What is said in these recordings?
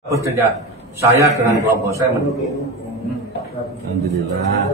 Pastinya saya dengan kelompok saya mendukung. Alhamdulillah.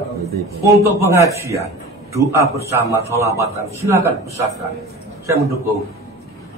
Untuk pengajian, doa bersama, sholawatan, silakan besarkan. Saya mendukung.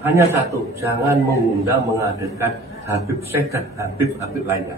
Hanya satu, jangan mengundang menghadirkan Habib Syekh dan Habib lainnya.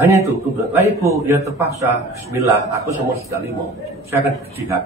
Hanya itu. Lah itu dia terpaksa. Bismillah, aku semua sudah limo. Saya akan berjihad.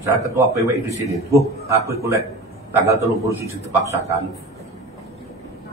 Saya ketua PWI di sini. Aku kuliah tanggal 30 dipaksakan.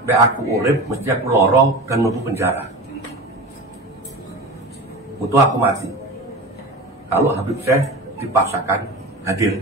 Aku urip, mesti aku lorong dan menuju penjara. Untuk aku mati. Kalau Habib Syekh dipaksakan hadir.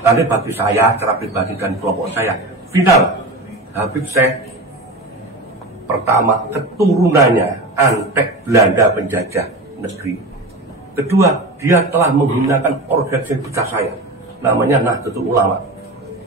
Karena bagi saya, cara pribadi dan kelompok saya, final Habib Syekh pertama keturunannya antek Belanda penjajah negeri. Kedua, dia telah menggunakan organisasi besar saya, namanya Nahdlatul Ulama.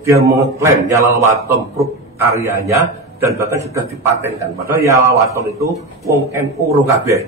Dia mengeklaim Yalal Waton karyanya dan bahkan sudah dipatenkan. Padahal Yalal Waton itu wong NU Rokabeh,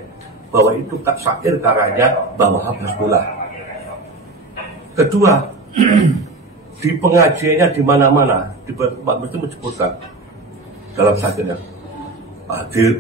bahwa itu tak syair karyanya bahwa Habibullah. Kedua, di pengajiannya di mana-mana, di tempat itu menyebutkan dalam syairnya, Habib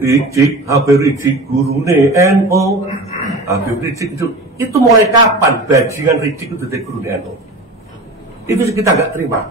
Rizik gurune NU. Habib Rizik itu mulai kapan bajingan Rizik itu dari gurune NU? Itu kita nggak terima.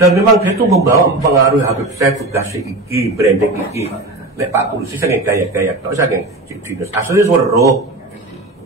Dan memang dia itu mempengaruhi Habib Syekh tugas iki, branding iki. Nek Pak Polisi saya gaya-gaya, kalau saya cik dinas. Aslinya suara roh,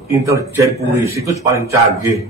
intelijen polisi itu paling canggih.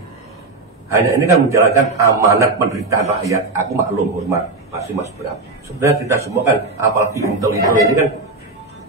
Hanya ini kan menjalankan amanat penderitaan rakyat. Aku maklum hormat, masih Mas Bram. Sebenarnya kita semua kan, apalagi intel ini kan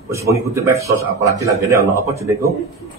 harus mengikuti medsos, apalagi lagi ini ono apa jenis itu,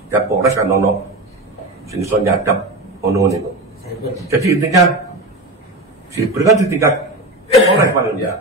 tiap Polres kan ono sing iso nyadap ono itu. Jadi intinya Jibril kan di tingkat Polres paling ya.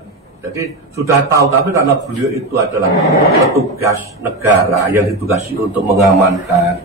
Jadi sudah tahu, tapi karena beliau itu adalah petugas negara yang ditugasi untuk mengamankan.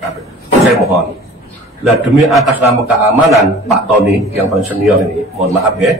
Saya mohon, lah demi atas nama keamanan Pak Tony yang paling senior ini, mohon maaf ya,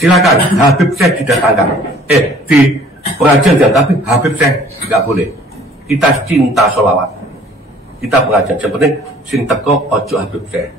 silakan Habib Syekh didatangkan. Di pengajian ya, tapi Habib Syekh tidak boleh. Kita cinta sholawat, kita pengajian. Yang penting sing teko ojo Habib Syekh.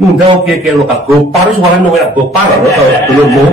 Ngundang kiai lokal Gopar, suaranya enak Gopar, belummu.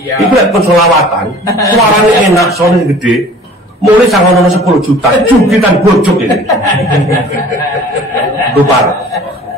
Itu lihat pensolawatan, suaranya enak, soalnya gede. Mulai sangat 10 juta, jubitan bojok ini. Gopar.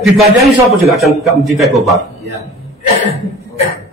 Dibacai siapa juga gak mencintai Gopar.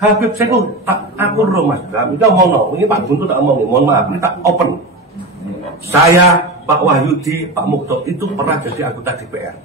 Habib saya kok tak aku Mas Bram, itu ngomong, ini Pak Guntur tak ngomong, mohon maaf, ini tak open. Saya, Pak Wahyudi, Pak Mukto itu pernah jadi anggota DPR.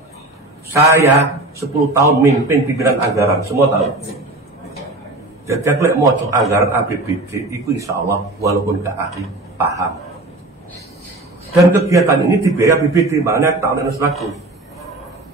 Saya 10 tahun mimpin pimpinan anggaran, semua tahu. Jadi aku mau anggaran APBD, itu insya Allah walaupun gak ahli paham. Dan kegiatan ini dibiayai APBD, makanya tahun ini selaku.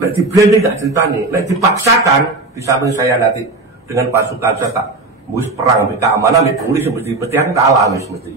Nek di branding gak ceritanya, nek dipaksakan, di samping saya nanti dengan pasukan saya tak mus perang, keamanan, polisi mesti aku kalah mesti.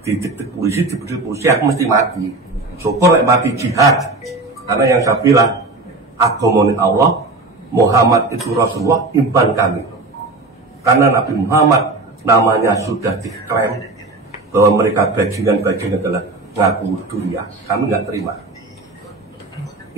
Di polisi, di polisi aku mesti mati. Syukur nek mati jihad, karena yang saya bilang agamonin Allah, Muhammad itu Rasulullah, imban kami. Karena Nabi Muhammad namanya sudah diklaim bahwa mereka bajingan-bajingan adalah ngaku dunia. Kami nggak terima.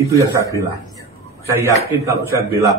Itu yang saya bilang. Saya yakin kalau saya bela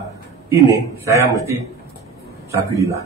ini, saya mesti sabilillah.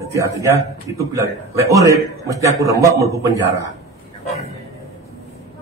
Jadi artinya itu bilang leorep, mesti aku rembak menuju penjara.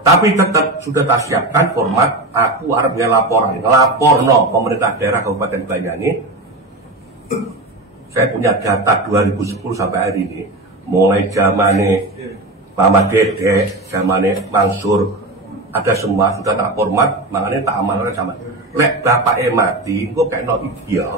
Tapi tetap sudah tak siapkan format aku harus ngelaporno pemerintah daerah Kabupaten Banyani. Saya punya data 2010 sampai hari ini, mulai zamane Mama Dede, zamane Mansur, ada semua sudah tak format, makanya tak amalkan sama. Lek bapak mati, kok kayak no iya.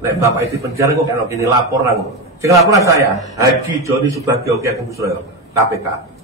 Lek bapak itu penjara, kok kayak no gini lapor nang. Sing laporan saya, Haji Joni Subagio Kiai Busroyo, KPK.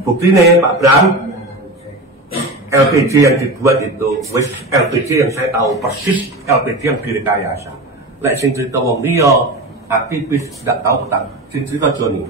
Bukti nih Pak Bram, LPG yang dibuat itu, LPG yang saya tahu persis LPG yang direkayasa. Lek sing cerita wong liya, aktivis tidak tahu tentang sing cerita Joni,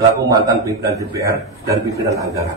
selaku mantan pimpinan DPR dan pimpinan anggaran.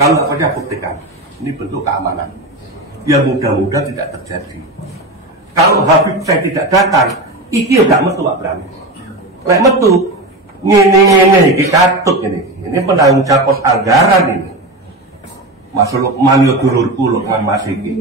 Kalau nggak percaya buktikan, ini bentuk keamanan. Ya mudah-mudahan tidak terjadi. Kalau Habib saya tidak datang, iki nggak metu Pak Bram. Lek metu, ini katut ini penanggung jawab pos anggaran ini. Mas Lukman yo dulurku Lukman Mas iki.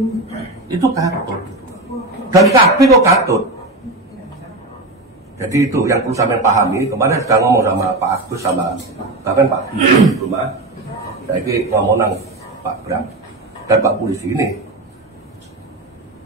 Itu katut. Dan kabeh kok katut. Jadi itu yang perlu sampai pahami. Kemarin sudah ngomong sama Pak Agus sama bahkan Pak Guru rumah. Saya ini ngomong nang Pak Bram dan Pak Polisi ini.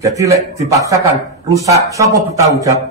Jadi dipaksakan rusak, siapa bertanggung jawab?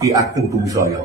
Ki Ageng Bumi Soyo.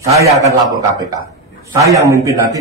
Saya akan lapor KPK. Saya yang memimpin nanti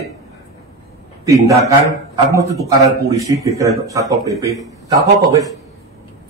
tindakan. Aku mesti tukaran polisi di Satpol PP. Tak apa-apa wes.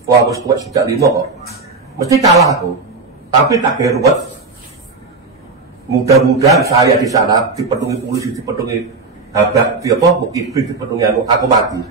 Wah, wes kuat sejak 5 kok. Mesti kalah aku. Tapi tak geruat. Mudah-mudahan saya di sana dipenuhi polisi, dipenuhi habak, mukibin, dipenuhi aku mati.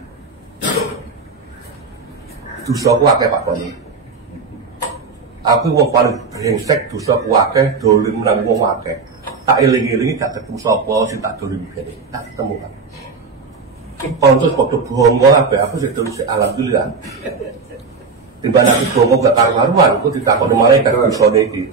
Dosaku akeh Pak Koni. Aku wong paling brengsek, dosaku akeh, dolim nang wong akeh. Tak eling-elingi gak ketemu sapa sing tak dolim kene. Tak ketemu kan. Iki kanca padha bongo kabeh, aku sing dolim alhamdulillah. Timbang aku bongo gak karu-karuan, aku ditakoni malaikat dosane iki.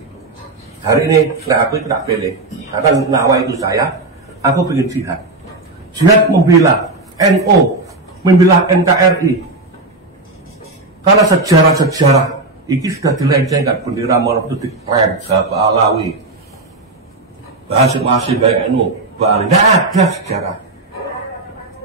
Hari ini aku itu tak pilih. Karena nawa itu saya, aku ingin jihad. Jihad membela NU, membela NKRI. Karena sejarah-sejarah ini sudah dilencengkan, bendera Maulana itu diklaim, Bapak Alawi, masing-masing baik NU, Bali, tidak ada sejarah.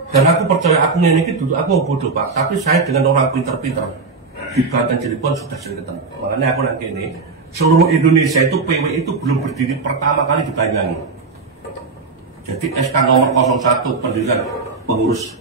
Dan aku percaya aku ini duduk, aku bodoh Pak, tapi saya dengan orang pinter-pinter di Banten Cirebon sudah sering ketemu. Makanya aku nanti ini seluruh Indonesia itu PW itu belum berdiri pertama kali di Banyuwangi. Jadi SK nomor 01 pendirian pengurus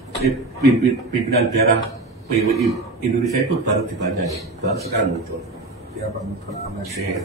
pimpinan daerah PWI Indonesia itu baru di Banyuwangi, baru sekarang muncul. Siapa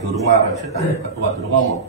rumah ketua dulu ngomong.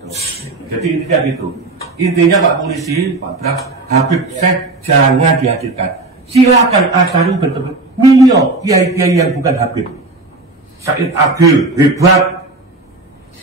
Jadi intinya gitu. Intinya Pak Polisi, Pak Brak, Habib Syekh jangan dihadirkan. Silakan acari bertemu milio kiai-kiai yang bukan Habib. Said Agil hebat,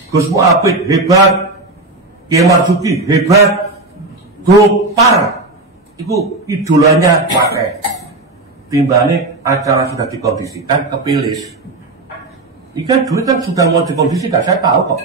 Gus Mu'abid hebat, Kiai Marzuki hebat, Gopar itu idolanya pakai. Timbangnya acara sudah dikondisikan kepilis. Ikan duit kan sudah mau dikondisikan, saya tahu kok.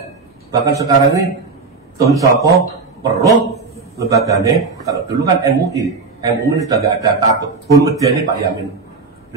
Bahkan sekarang ini Don Sopo perlu lembaganya, kalau dulu kan MUI sudah gak ada takut. Pun medianya Pak Yamin.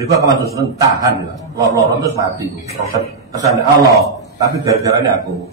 Mereka akan terus tahan, lor-loran terus mati. Proses kesannya Allah, tapi gara-garanya aku.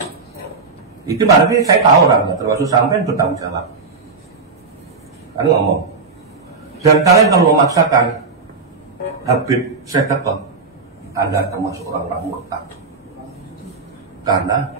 Itu berarti saya tahu orang, termasuk sampai bertanggung jawab. Kan ngomong. Dan kalian kalau memaksakan Habib Syekh Ketok, Anda termasuk orang-orang murtad. Karena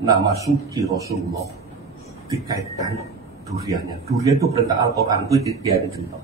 nama suci Rasulullah dikaitkan duriannya. Durian itu perintah Al-Quran, itu tidak cerita.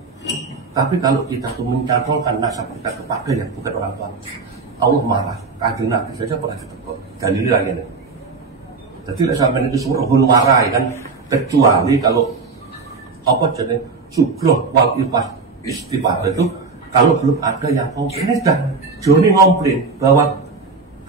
Tapi kalau kita tuh mencantolkan nasab kita kepada yang bukan orang tua, Allah marah. Kanjeng Nabi saja pernah ditegur. Dan ini lagi nih. Jadi sampai itu suruh warai kan, kecuali kalau apa jenis sugro wal istighfar itu kalau belum ada yang komplain. Ini sudah Joni ngomplain bahwa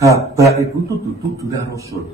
haba itu duduk durian Rasul.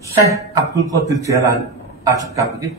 Syekh Abdul Qadir Jalan Asgab ini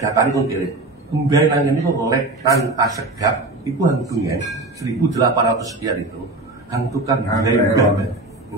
datang itu kiri membayar ini kok lek nang Asgab itu hantunya 1800 sekian itu hantukan ini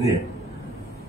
ya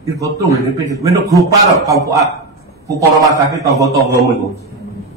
itu betul ini pikir menurut Gopar kupar rumah sakit tonggo-tonggo itu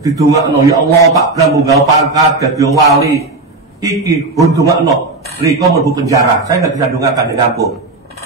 didongakno ya Allah Pak Bram munggah pangkat dadi wali iki dongakno riko mlebu penjara. Saya nggak bisa dongakkan di kampung,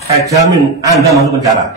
saya jamin Anda masuk penjara.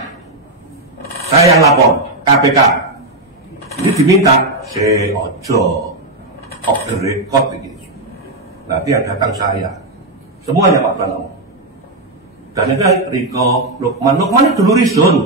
Saya yang lapor KPK. Ini diminta ojo off the record ini. Nanti yang datang saya semuanya Pak Pranowo. Dan itu Riko Lukman itu dulu Rizun.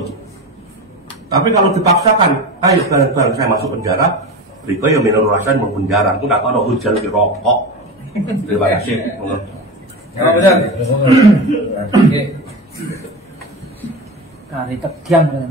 Tapi kalau dipaksakan, ayo bareng-bareng saya masuk penjara, Riko ya minum rasain mau penjara. Itu nggak tahu hujan di rokok. Terima kasih. Ya benar. Kari tegiang kan.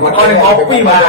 Korek kopi, Pak.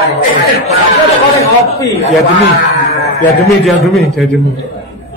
Korek kopi. Ya demi.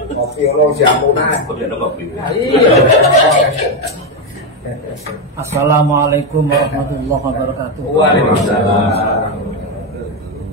Kopi orang jamunan. Iya. Assalamualaikum warahmatullahi wabarakatuh. Waalaikumsalam.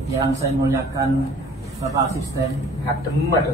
Yang saya muliakan Bapak Asisten, Adem. Pak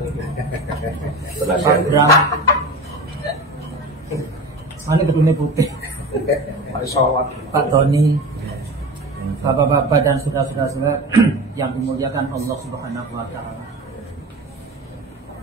Bram, mana kedune putih, Pak Tony, Bapak-bapak dan saudara-saudara yang dimuliakan Allah Subhanahu wa Ta'ala.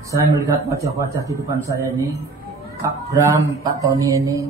Saya melihat wajah-wajah di depan saya ini, Pak Bram, Pak Tony ini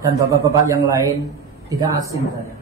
dan bapak-bapak yang lain tidak asing saya.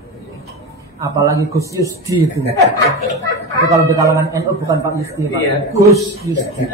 Apalagi Gus Yusdi itu. Itu kalau di kalangan NU bukan Pak Yusdi, Pak. Gus Yusdi.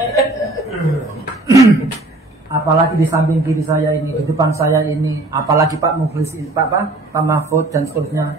Apalagi di samping kiri saya ini, di depan saya ini, apalagi Pak Mukhlis, Pak Mahfud dan seterusnya.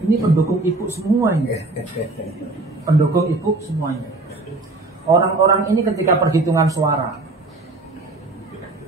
Ini pendukung ibu semuanya. Pendukung ibu semuanya. Orang-orang ini ketika perhitungan suara,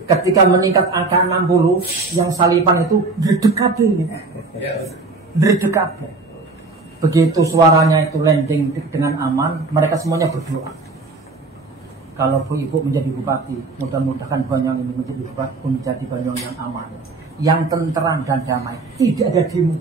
ketika meningkat angka 60, yang salipan itu dredekade ini. Dredekade. Begitu suaranya itu landing dengan aman, mereka semuanya berdoa. Kalau Bu Ibu menjadi bupati, mudah-mudahan Banyuwangi ini menjadi Banyuwangi yang aman, yang tenteram dan damai, tidak ada demo.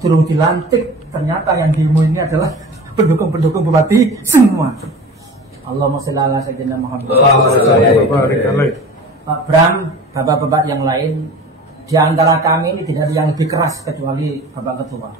Turun dilantik, ternyata yang demo ini adalah pendukung-pendukung bupati semua. Allahumma sholli ala sayyidina Muhammad. Pak Bram, bapak-bapak yang lain, di antara kami ini tidak ada yang lebih keras kecuali Bapak Ketua.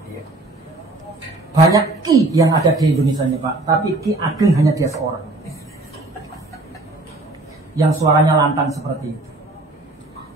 Banyak Ki yang ada di Indonesia ini Pak, tapi Ki Ageng hanya dia seorang yang suaranya lantang seperti itu.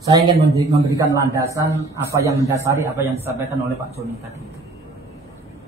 Saya ingin memberikan landasan apa yang mendasari apa yang disampaikan oleh Pak Joni tadi itu.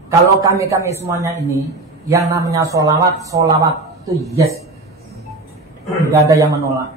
Kalau kami semuanya ini yang namanya solawat itu yes, tidak ada yang menolak.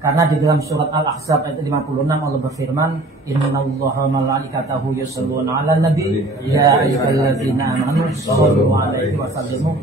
Karena di dalam surat Al-Ahzab ayat 56 Allah berfirman, Innallaha wa malaikatahu yusholluna 'alan nabi ya ayyuhalladzina amanu shollu 'alaihi wa sallimu.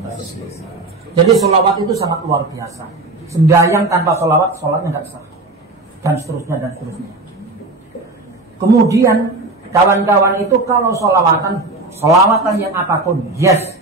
Jadi sholawat itu sangat luar biasa. Sembahyang tanpa sholawat, sholatnya nggak sah. Dan seterusnya dan seterusnya. Kemudian kawan-kawan itu kalau sholawatan yang apapun yes.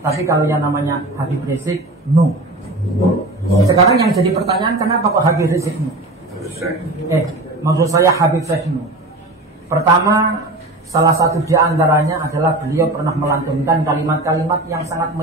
Tapi kalau yang namanya Habib Rizik no. Sekarang yang jadi pertanyaan, kenapa kok Habib Rizik no? Maksud saya Habib Rizik no. Pertama, salah satu di antaranya adalah beliau pernah melantunkan kalimat-kalimat yang sangat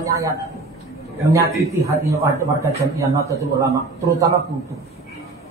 menyakiti hati warga Jamiah Nahdlatul Ulama, terutama Kultur.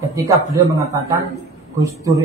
Ketika beliau mengatakan Gus Dur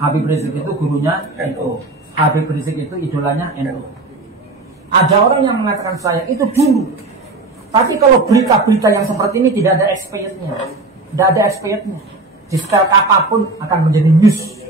Habib Rizik itu gurunya NU, Habib Rizik itu idolanya NU. Ada orang yang mengatakan saya itu dulu. Tapi kalau berita-berita yang seperti ini tidak ada expirednya. Tidak ada expirednya. Di setel apapun akan menjadi news.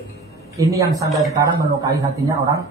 Ini yang sampai sekarang melukai hatinya orang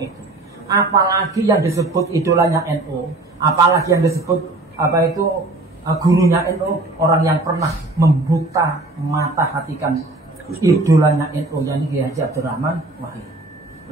itu. Apalagi yang disebut idolanya NU, apalagi yang disebut gurunya NU, orang yang pernah membuta mata hatikan idolanya NU, yakni Kiai Haji Abdurrahman Wahid.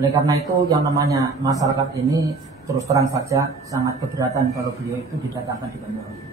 Oleh karena itu yang namanya masyarakat ini terus terang saja sangat keberatan kalau beliau itu didatangkan di Banyuwangi.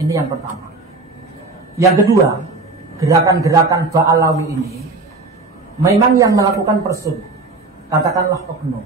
Ini yang pertama. Yang kedua, gerakan-gerakan Ba'alawi ini memang yang melakukan person, katakanlah oknum,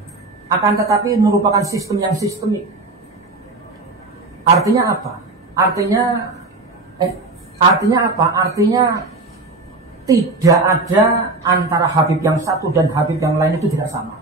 akan tetapi merupakan sistem yang sistemik. Artinya apa? Artinya apa? Artinya tidak ada antara Habib yang satu dan Habib yang lain itu tidak sama.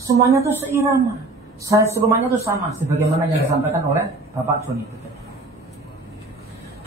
Semuanya itu seirama. Semuanya itu sama sebagaimana yang disampaikan oleh Bapak Joni.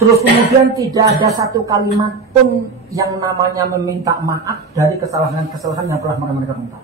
Terus kemudian tidak ada satu kalimat pun yang namanya meminta maaf dari kesalahan-kesalahan yang telah mereka minta.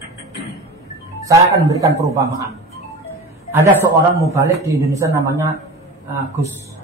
Saya akan memberikan perumpamaan. Ada seorang mubalik di Indonesia namanya Gus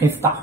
Miftah.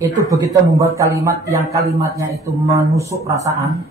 Itu begitu membuat kalimat yang kalimatnya itu menusuk perasaan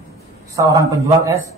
seorang penjual es,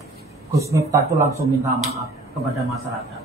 Gus Miftah itu langsung minta maaf kepada masyarakat.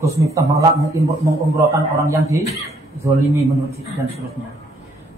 Gus Miftah malah mengumrohkan orang yang dizolimi menurut dan seterusnya.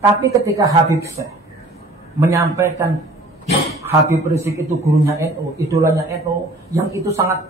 Tapi ketika Habib Syekh menyampaikan Habib Rizik itu gurunya NU, idolanya NU, yang itu sangat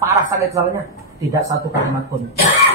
parah sakit salahnya, tidak satu kalimat pun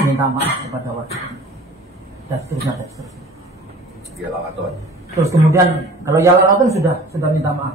minta maaf kepada warga dan seterusnya dan seterusnya. Terus kemudian kalau Yalalaton sudah minta maaf,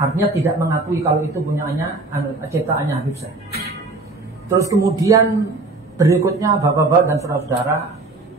artinya tidak mengakui kalau itu punyaannya ciptaannya Habib Syekh. Terus kemudian berikutnya bapak-bapak dan saudara-saudara,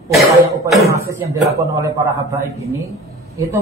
upaya-upaya masif yang dilakukan oleh para habaib ini itu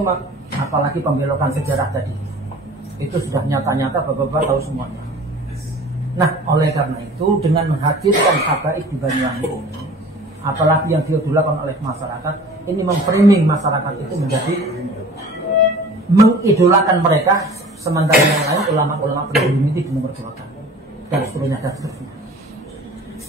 apalagi pembelokan sejarah tadi itu sudah nyata-nyata bapak-bapak tahu semuanya. Nah oleh karena itu dengan menghadirkan habaib di Banyuwangi ini, apalagi yang diidolakan oleh masyarakat, ini memframing masyarakat itu menjadi mengidolakan mereka, sementara yang lain ulama-ulama pendahulu ini dinomorduakan dan seterusnya dan seterusnya.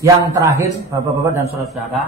Yang terakhir bapak-bapak dan saudara-saudara,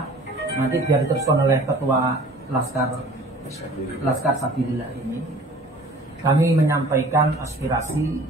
nanti biar diteruskan oleh ketua Laskar Sabilillah ini. kami menyampaikan aspirasi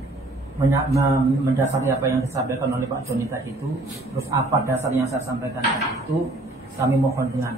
mendasari apa yang disampaikan oleh Pak Joni tadi itu. Terus apa dasar yang saya sampaikan tadi itu, kami mohon dengan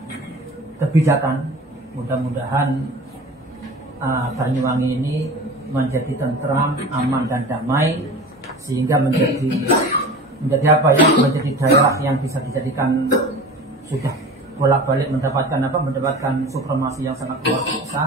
kebijakan, mudah-mudahan Banyuwangi ini menjadi tentram, aman dan damai, sehingga menjadi apa ya, menjadi daerah yang bisa dijadikan sudah bolak-balik mendapatkan supremasi yang sangat luar biasa,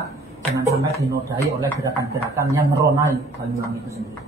jangan sampai dinodai oleh gerakan-gerakan yang meronai Banyuwangi itu sendiri.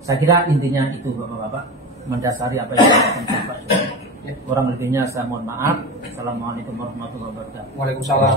Saya kira intinya itu Bapak-bapak, mendasari apa yang disampaikan Pak Joni. Kurang lebihnya saya mohon maaf. Assalamualaikum warahmatullahi wabarakatuh. Waalaikumsalam.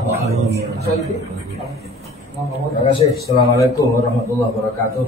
Terima kasih. Assalamualaikum warahmatullahi wabarakatuh.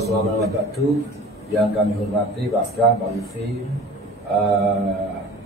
Assalamualaikum yang kami hormati Pak Bram, Pak Lutfi,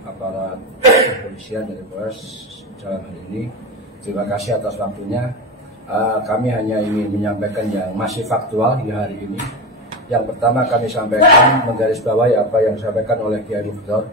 aparat kepolisian dari Polres dalam hal ini. Terima kasih atas waktunya. Kami hanya ingin menyampaikan yang masih faktual hingga hari ini. Yang pertama kami sampaikan menggarisbawahi apa yang disampaikan oleh Kiai Mufdor.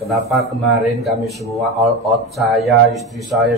Kenapa kemarin kami semua all out, saya, istri saya,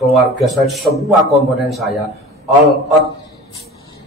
keluarga saya, semua komponen saya all out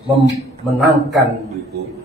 memenangkan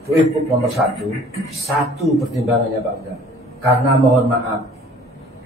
Ibu nomor 1. Satu pertimbangannya Pak Bram, karena mohon maaf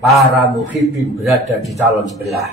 para muhibin berada di calon sebelah.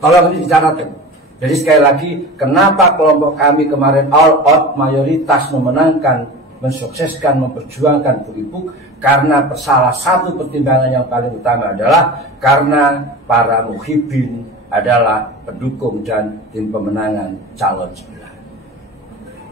Tolong ini dicatatkan. Jadi sekali lagi, kenapa kelompok kami kemarin all out mayoritas memenangkan, mensukseskan, memperjuangkan Bu Ibu? Karena salah satu pertimbangan yang paling utama adalah karena para muhibin adalah pendukung dan tim pemenangan calon sebelah.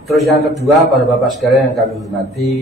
Terus yang kedua, para bapak sekalian yang kami hormati,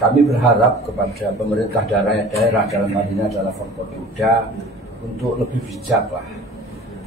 kami berharap kepada pemerintah daerah dalam hal ini adalah Forkopimda untuk lebih bijak lah.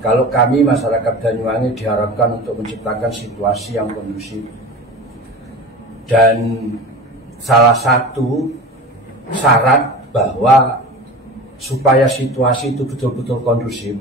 Kalau kami masyarakat Banyuwangi diharapkan untuk menciptakan situasi yang kondusif, dan salah satu syarat bahwa supaya situasi itu betul-betul kondusif,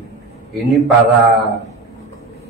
ini para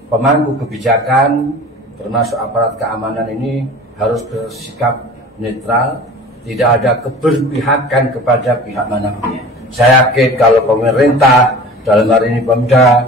pemangku kebijakan termasuk aparat keamanan ini harus bersikap netral, tidak ada keberpihakan kepada pihak manapun. Saya yakin kalau pemerintah dalam hal ini Pemda,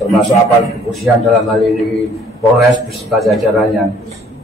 termasuk aparat kepolisian dalam hal ini Polres beserta jajarannya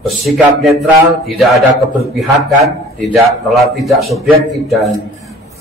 bersikap netral, tidak ada keberpihakan, tidak subjektif dan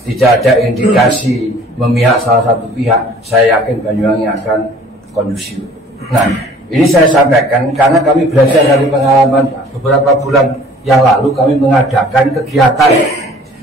tidak ada indikasi memihak salah satu pihak, saya yakin Banyuwangi akan kondusif. Nah, ini saya sampaikan karena kami belajar dari pengalaman beberapa bulan yang lalu kami mengadakan kegiatan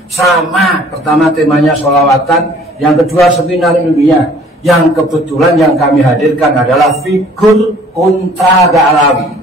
sama, pertama temanya sholawatan, yang kedua seminar ilmiah. Yang kebetulan yang kami hadirkan adalah figur Kunta Ga'alawi.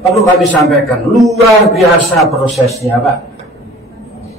Perlu kami sampaikan, luar biasa prosesnya Pak.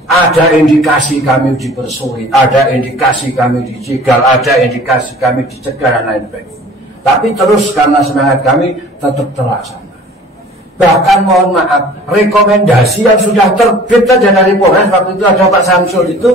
Ada indikasi kami dipersulit, ada indikasi kami dijegal, ada indikasi kami dicegah dan lain sebagainya. Tapi terus karena semangat kami tetap terlaksana. Bahkan mohon maaf, rekomendasi yang sudah terbit saja dari Polres waktu itu ada Pak Samsul itu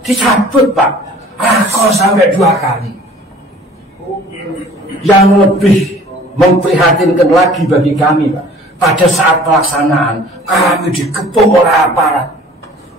dicabut Pak. Kok sampai 2 kali. Yang lebih memprihatinkan lagi bagi kami Pak, pada saat pelaksanaan kami dikepung oleh aparat,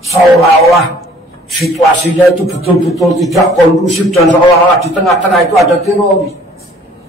seolah-olah situasinya itu betul-betul tidak kondusif dan seolah-olah di tengah-tengah itu ada teroris,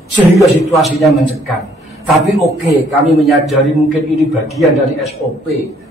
sehingga situasinya mencekam. Tapi oke, kami menyadari mungkin ini bagian dari SOP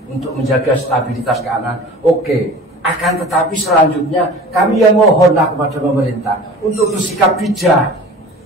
untuk menjaga stabilitas keamanan. Oke. Akan tetapi selanjutnya kami yang mohonlah kepada pemerintah untuk bersikap bijak,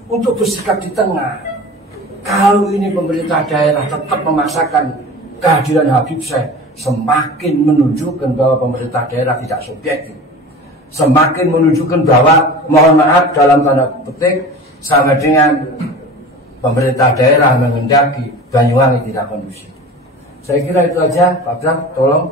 untuk bersikap di tengah. Kalau ini pemerintah daerah tetap memaksakan kehadiran Habib Syekh, semakin menunjukkan bahwa pemerintah daerah tidak subjektif, semakin menunjukkan bahwa mohon maaf dalam tanda petik sama dengan pemerintah daerah menghendaki Banyuwangi tidak kondusif. Saya kira itu aja Pak Bram, tolong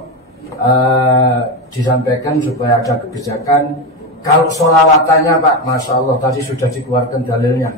disampaikan supaya ada kebijakan. Kalau sholawatannya Pak, Masya Allah tadi sudah dikeluarkan dalilnya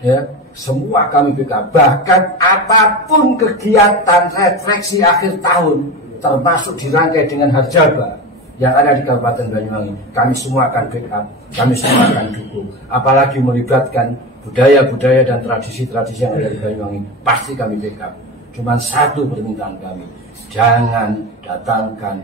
ya, semua kami backup. Bahkan apapun kegiatan refleksi akhir tahun termasuk dirangkai dengan Harjaba yang ada di Kabupaten Banyuwangi, kami semua akan backup, kami semua akan dukung. Apalagi melibatkan budaya-budaya dan tradisi-tradisi yang ada di Banyuwangi, pasti kami backup. Cuman satu permintaan kami, jangan datangkan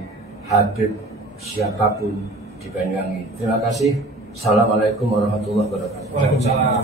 Habib siapapun di Banyuwangi. Terima kasih. Assalamualaikum warahmatullahi wabarakatuh. Waalaikumsalam.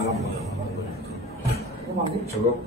Cukup.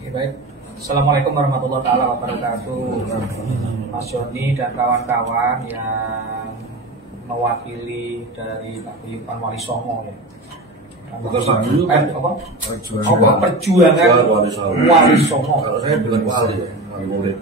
Oke, baik. Assalamualaikum warahmatullahi wabarakatuh. Mas Joni dan kawan-kawan yang mewakili dari Paguyuban Wali Songo ya. Perjuangan Wali Songo. Kalau saya bilang wali ya, wali murid.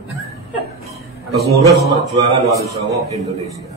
Pengurus perjuangan Wali Songo Indonesia.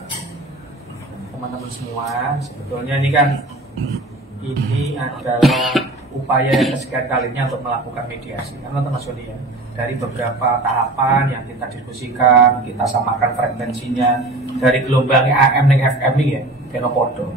Teman-teman semua, sebetulnya ini adalah upaya yang kesekian kalinya untuk melakukan mediasi. Karena Mas Joni ya, dari beberapa tahapan yang kita diskusikan, kita samakan frekuensinya dari gelombang AM dan FM ini ya, Benopodo.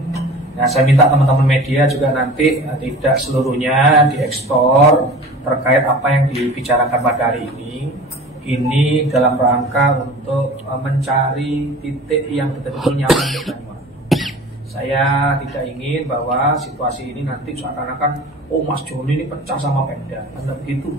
Nah, saya minta teman-teman media juga nanti tidak seluruhnya diekspor terkait apa yang dibicarakan pada hari ini. Ini dalam rangka untuk mencari titik yang betul-betul nyaman untuk Banyuwangi. Saya tidak ingin bahwa situasi ini nanti seakan-akan, oh Mas Joni ini pecah sama Pemda. Karena begitu.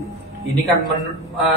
Ini kan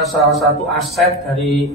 salah satu aset dari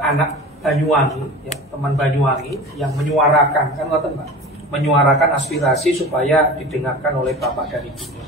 anak Banyuwangi, ya, teman Banyuwangi yang menyuarakan, kan ngoten Pak, menyuarakan aspirasi supaya didengarkan oleh Bapak dan Ibunya.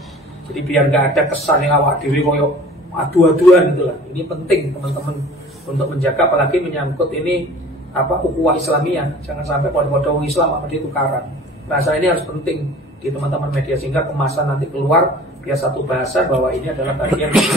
Jadi biar nggak ada kesan yang awak dewi koyok adu-aduan gitu lah. Ini penting teman-teman untuk menjaga, apalagi menyangkut ini ukhuwah Islamiyah. Jangan sampai pada Islam apa ditukaran. Bahasa ini harus penting di teman-teman media sehingga kemasan nanti keluar biar satu bahasa bahwa ini adalah bagian dari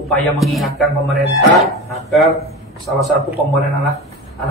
upaya mengingatkan pemerintah agar salah satu komponen anak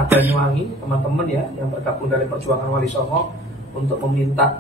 Banyuwangi, teman-teman ya yang bergabung dari perjuangan Wali Songo untuk meminta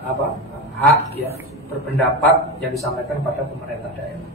hak ya berpendapat yang disampaikan pada pemerintah daerah.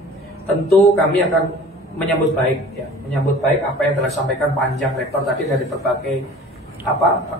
Tentu kami akan menyambut baik apa yang telah disampaikan panjang lebar tadi dari berbagai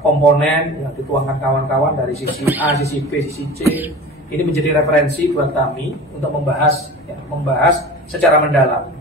komponen yang dituangkan kawan-kawan dari sisi A, sisi B, sisi C. Ini menjadi referensi buat kami untuk membahas secara mendalam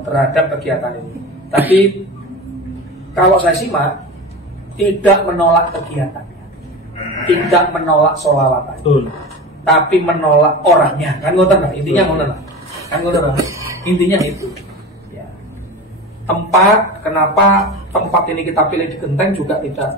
terhadap kegiatan ini. Tapi kalau saya simak tidak menolak kegiatannya. Tidak menolak sholawatan, tapi menolak orangnya. Kan ngoten lah, intinya ngoten lah. Kan ngoten lah. Intinya itu. Ya. Kenapa tempat ini kita pilih di Genteng juga tidak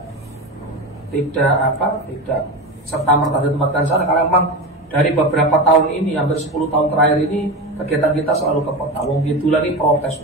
serta merta ditempatkan di sana, karena memang dari beberapa tahun ini, hampir 10 tahun terakhir ini kegiatan kita selalu ke kota. Wong Kidul ini protes,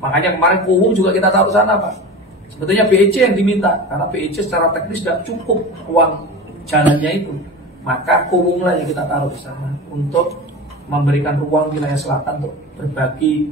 makanya kemarin Kuwung juga kita taruh sana Pak. Sebetulnya BEC yang diminta, karena BEC secara teknis tidak cukup uang jalannya itu. Maka Kuwung lah yang kita taruh di sana untuk memberikan ruang wilayah selatan untuk berbagi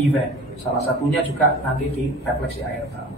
event. Salah satunya juga nanti di refleksi air tahun.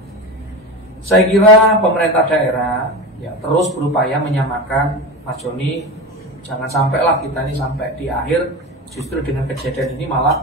Saya kira pemerintah daerah ya terus berupaya menyamakan. Mas Joni, jangan sampailah kita ini sampai di akhir justru dengan kejadian ini malah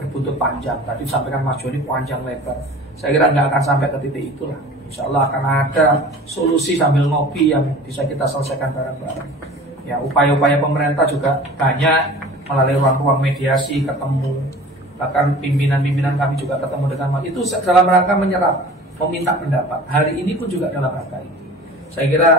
berbuntut panjang. Tadi disampaikan Mas Joni panjang lebar. Saya kira nggak akan sampai ke titik itulah. Insya Allah akan ada solusi sambil ngopi yang bisa kita selesaikan bareng-bareng. Ya, upaya-upaya pemerintah juga banyak melalui ruang-ruang mediasi, ketemu, bahkan pimpinan-pimpinan kami juga ketemu dengan itu dalam rangka menyerap, meminta pendapat. Hari ini pun juga dalam rangka ini. Saya kira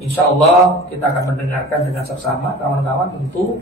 insya Allah kita akan mendengarkan dengan seksama kawan-kawan. Tentu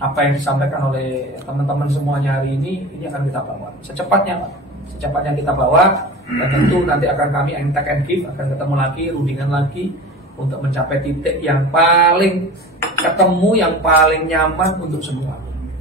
apa yang disampaikan oleh teman-teman semuanya hari ini akan kita bawa secepatnya Pak. Secepatnya kita bawa, dan tentu nanti akan kami take and give, akan ketemu lagi, rundingan lagi untuk mencapai titik yang paling ketemu, yang paling nyaman untuk semua.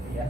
Ya.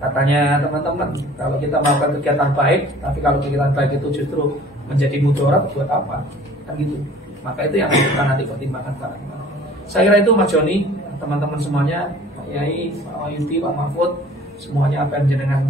Katanya teman-teman, kalau kita melakukan kegiatan baik, tapi kalau kegiatan baik itu justru menjadi mudarat, buat apa? Kan gitu. Maka itu yang kita nanti pertimbangkan bareng-bareng. Saya kira itu Mas Joni, teman-teman semuanya, Pak Yai, Pak Wayuti, Pak Mahfud, semuanya apa yang jenengan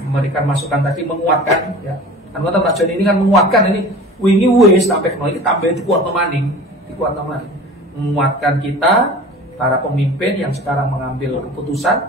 memberikan masukan tadi menguatkan ya. Kan Pak Joni ini kan menguatkan ini wingi wis sampai ini tambah dikuat maning, menguatkan kita para pemimpin yang sekarang mengambil keputusan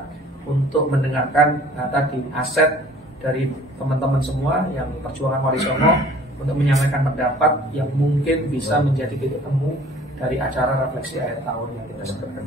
untuk mendengarkan tadi aset dari teman-teman semua yang perjuangan Wali Songo untuk menyampaikan pendapat yang mungkin bisa menjadi titik temu dari acara refleksi akhir tahun yang kita sebarkan.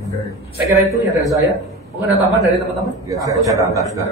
Saya kira itu ya dari saya. Mungkin ada tambahan dari teman-teman? Ya, saya tambah sudah.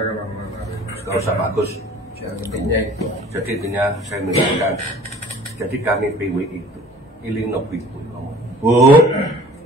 Kalau usah bagus. Jadi intinya saya mengingatkan. Jadi kami PWI itu iling nobi Bu,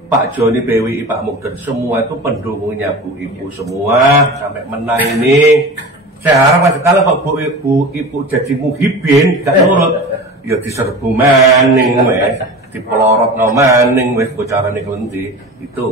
Pak Joni PWI, Pak Mukden, semua itu pendukungnya Bu Ibu semua sampai menang ini. Saya harap kalau Bu Ibu jadi muhibin, gak nurut, ya diserbu maning wes. dipelorotno maning wis bocarane kelenti itu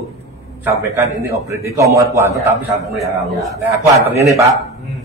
sampaikan ini operasi omongan kuantet tapi sampai yang halus. Nah aku antar ini Pak,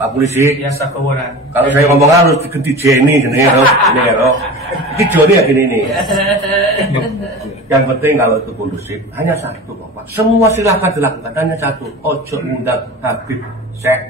Pak Polisi. Biasa kewonan. Kalau saya ngomong halus diganti Jenny jenenge lho, ini ya lho. Iki Joni ya gini nih. Yang penting kalau itu kondusif hanya satu kok Pak. Semua silahkan dilakukan hanya satu. Ojo undang Habib Syekh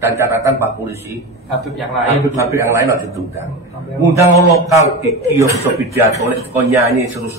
dan catatan Pak Polisi. Habib yang lain. Habib yang lain harus diundang. Undang lokal iki yo bisa pidato lek kok nyanyi terus.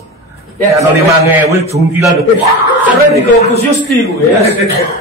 Ya, kalau 5.000 jungkilan tuh. Karena di Gus Yusti gue ya.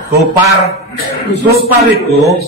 Gopar itu.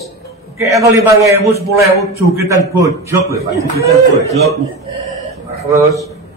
Kayak kalau 5.000 10.000 jungkitan bojok ya Pak. Jungkitan bojok.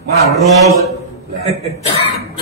Marus.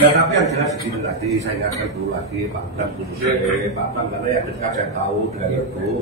Ya tapi yang jelas begini tadi saya ingatkan dulu lagi Pak Bram khususnya Pak Bram karena yang dekat saya tahu dengan itu.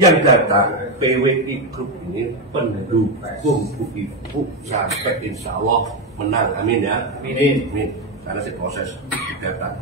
Yang datang PWI Group ini pendukung ibu sampai insya Allah menang, amin ya, amin. Karena si proses datang.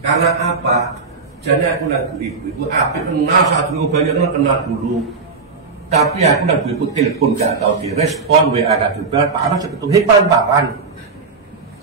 Karena apa? Jadi aku nak ibu api kenal saat minggu banyak kenal dulu. Tapi aku nak ibu telepon gak tahu direspon WA gak juga. Parah sebetul hepan.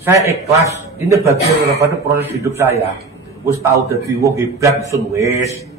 Saya ikhlas. Ini bagian daripada proses hidup saya. Wis tahu dari wong hebat sun wis.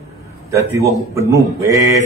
Dadi wong benu wis,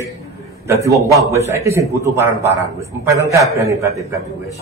dadi wong wah wis saiki sing butuh paran-paran wis. Mpen kabeh hebat-hebat wis.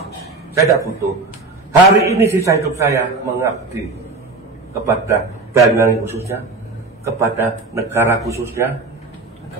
Saya tidak butuh. Hari ini sisa hidup saya mengabdi kepada Banyuwangi khususnya, kepada negara khususnya,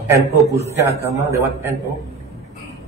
NU khususnya agama lewat NU.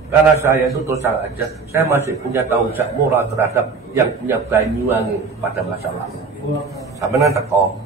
Karena saya itu terus saja, saya masih punya tanggung jawab moral terhadap yang punya Banyuwangi pada masa lalu. Sampai nanti teko.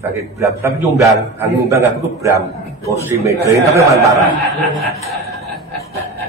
Sakit Bram, tapi nyumbang aku Bram, kursi meja ini tapi mantaran.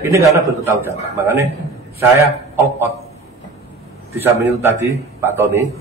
Ini karena bentuk tanggung jawab, makanya saya all out. Di samping itu tadi Pak Tony,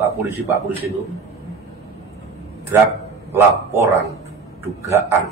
Pak Polisi itu draft laporan dugaan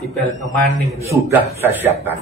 sudah saya siapkan.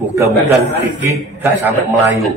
Mudah-mudahan ini gak sampai Melayu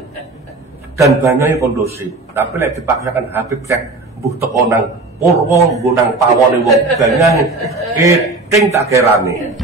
dan banyaknya kondusif. Tapi lek dipaksakan Habib Syekh mbuh teko nang Purwo gunang pawone wong Banyuwangi eting tak kerane.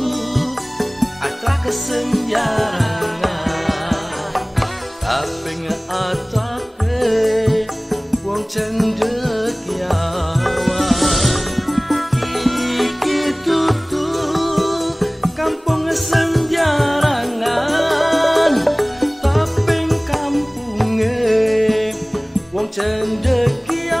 Cendekia